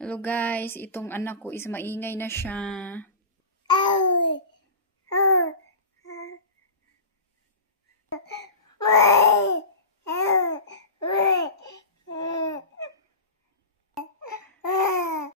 Hello guys, itong anak ko is maingay na siya.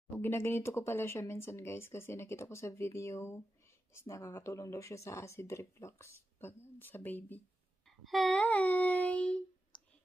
O, ginaganito ko pala siya minsan guys kasi nakita ko sa video is nakakatulong daw siya sa acid reflux sa baby. Hi!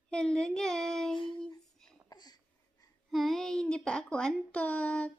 Hello guys! Hi! Hindi pa ako antok.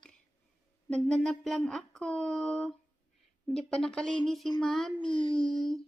Nagnanap lang ako. Hindi pa nakalinis si mami.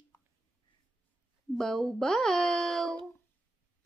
Bow!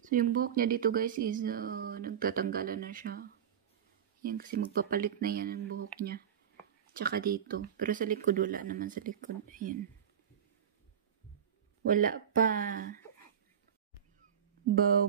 So yung buhok niya dito guys is nagtatanggalan na siya. Yan kasi magpapalit na yan ang buhok niya. Tsaka dito. Pero sa likod wala naman sa likod. Ayan. Wala pa. Bow.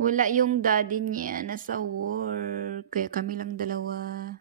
Wala yung daddy niya. Nasa work. Kaya kami lang dalawa.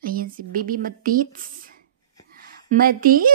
Ayan si baby Matits. Matits!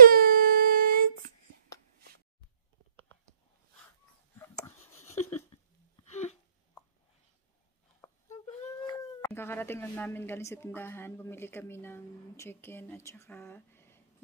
Kakarating lang namin galing sa tindahan. Bumili kami ng chicken at saka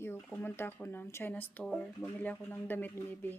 yung pumunta ako ng China store. Bumili ako ng damit ni baby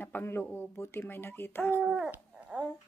na pangloob. Buti may nakita ako.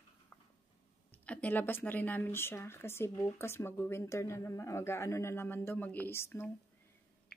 At nilabas na rin namin siya kasi bukas mag-winter na naman. Mag-ano na naman daw, mag-i-snow.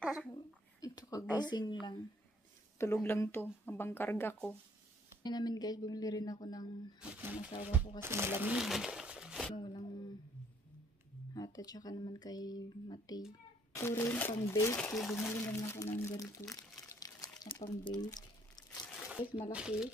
So, ito kagising lang. Tulog lang to habang karga ko. Hindi namin guys, bumili rin ako ng hat ng asawa ko kasi malamig. Walang hat at saka naman kay Matay. Ito rin pang bake. Bumili naman ako ng ganito. Pang bake. Guys, malaki.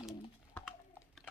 Ayan.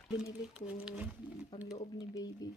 Binili ko. Ayan, pang loob ni baby.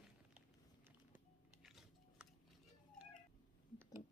Ito.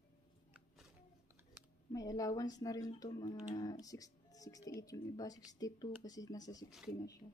May allowance na rin to mga 68 yung iba, 62 kasi nasa 60 na siya.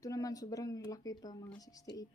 Ito naman sobrang laki pa, mga 68.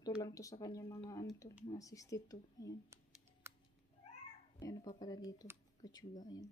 Ito lang to sa kanya mga ano to, mga 62. Ayan. Ano pa pala dito? Katsula, ayan.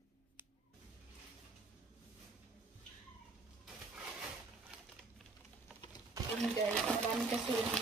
Ayan guys, marami kasi yung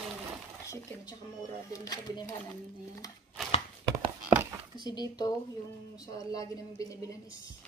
chicken at saka mura din sa binilhan namin. Ayan. Kasi dito, yung sa lagi namin binibilan is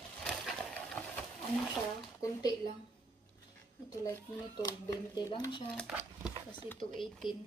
ano siya, kunti lang. Ito like nito, 20 lang siya. Kasi ito 18.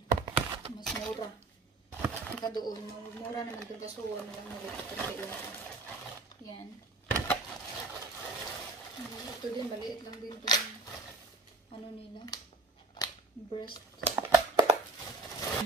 Mas mura. Saka doon, mura naman doon kaso na lang kunti lang. Yan. Ito din, maliit lang din itong ano nila. Breast.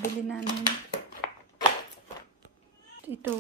Bili namin. Ito,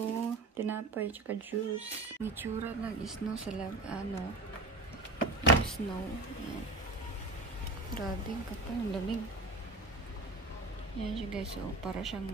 tinapay, tsaka juice. May tsura ng snow sa snow. Ayan. Grabe, kapal, ang lamig. Ayan siya guys, so para siyang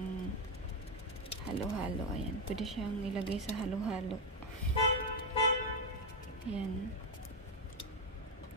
halo-halo. Ayan, pwede siyang ilagay sa halo-halo. Ayan.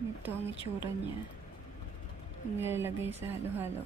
Ito ang itsura niya. Ang nilalagay sa halo-halo.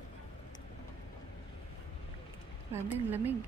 Grabe, ang lamig.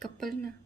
Kapal na.